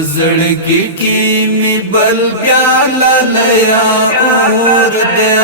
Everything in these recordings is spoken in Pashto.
پزړګي کې می بل پیاله لیا اور دې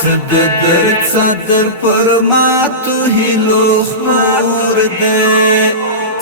صد درد صدر پر ما تو هلو خور دې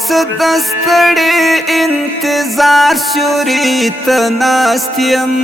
ستستړي انتظار شوري تناستیم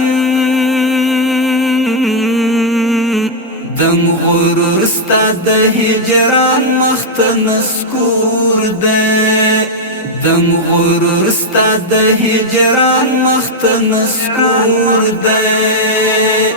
دم غرور ستا د هجران مختن سکور دې دم غرور ستا د هجران مختن سکور دې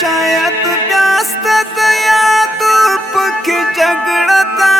شاید بیا ستا د یاد پکې جګړه ده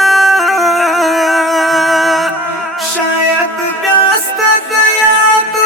شاید بیا ستا د یاد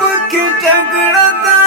پکې جګړه ده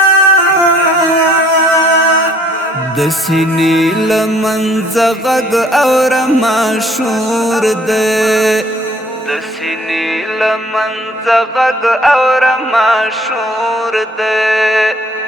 د سینې لمنځه غږ اورم شور ده د سینې لمنځه غږ اورم شور ده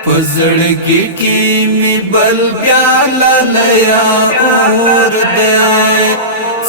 پزړګي کې می بل پیاله لیا اور ده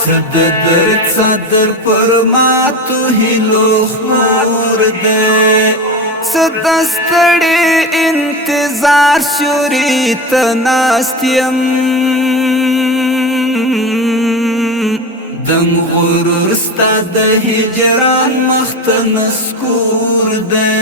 صد درد صدر پر ما تو هلو خور ده ستستړي انتظار شوري تناستیم دم غرور ستا د هجران مختن سکور ده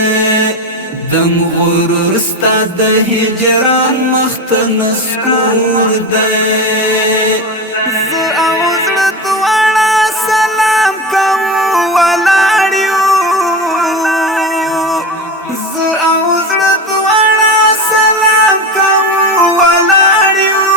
دم غرور ستا د هجران مختن سکور ده زه او زړه دواړه سلام کوو ولاړیو زه او زړه دواړه سلام کوو ولاړیو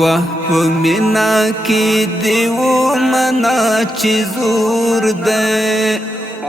واه په مینا کې دیو منا چې زور ده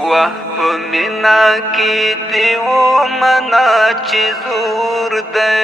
واه په مینا کې دیو منا چې زور ده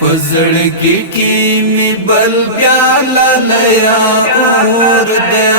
پزړګي کې می بل پیاله لیا اور ده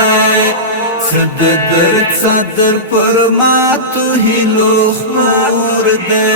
صد درد صدر پر ما تو هلو خور ده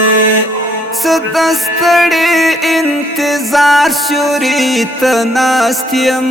ستستړي انتظار شوري تناستیم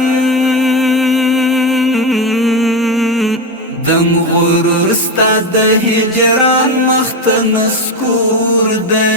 دم غرور ستا د هجران مختن سکور ده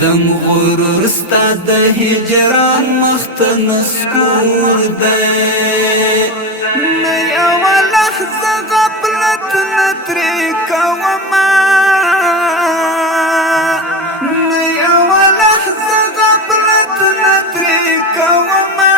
دم غرور ستا د هجران مختن سکور ده نه یو لحظه غفلت نه ترې کومه نه یو لحظه غفلت نه ترې کومه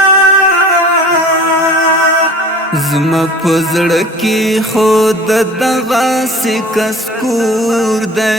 زما په زړه کې خود دغه سکسکور ده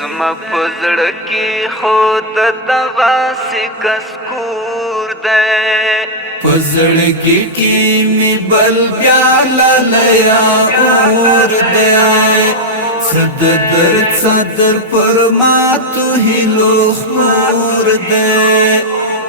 زما په زړه کې خود دغه سکسکور ده په زړګي کې می بل پیاله لیا اور ده صد درد صدر پر ما تو هلو خور ده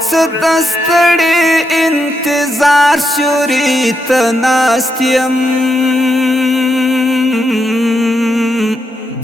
ستستړي انتظار شوري تناستیم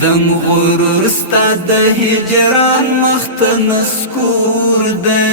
دم غرور ستا د هجران مختن سکور ده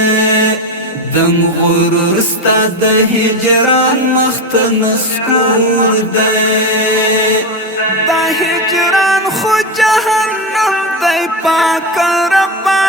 دم غرور ستا د هجران مختن سکور ده دا هجران خو جهنم دی پاک ربا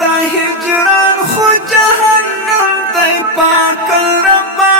دا هجران خو جهنم دی پاک ربا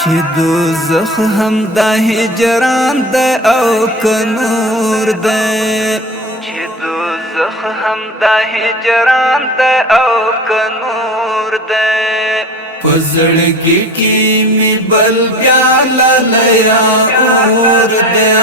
چې دوزخ هم دا هجران دی او کنور دی چې دوزخ هم دا هجران دی او کنور دی پزړګي کې می بل پیاله لیا اور ده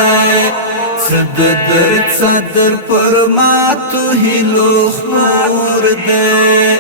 صد درد صدر پر ما تو هلو خور ده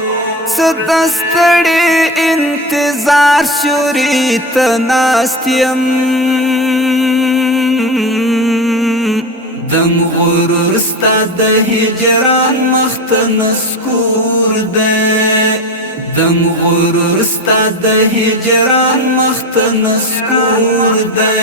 ستستړي انتظار شوري تناستیم دم غرور ستا د هجران مختن سکور ده دم غرور ستا د هجران مختن سکور ده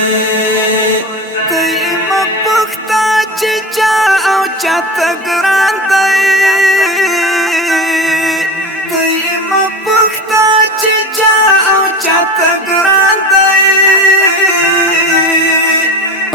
تیم پختا چې چا او چا تګران دی تیم پختا چې چا تگران دی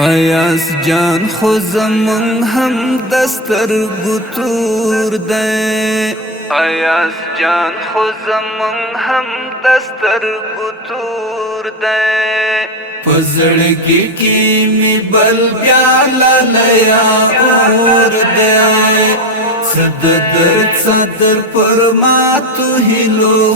ایاس جان خو زمون هم دستر گتور دی ایاس جان خو زمون هم دستر گتور دی پزړګي کې می بل پیاله لیا اور دی صد درد صدر پر ما تو هلو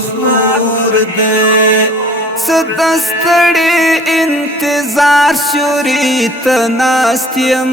خور دی ستستړي انتظار شوري تناستیم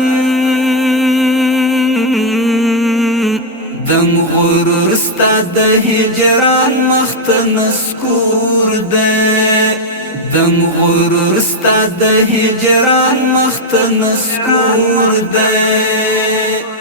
دم غرور ستا د هجران مخت نسکور دی دم غرور ستا د هجران مخت نسکور دی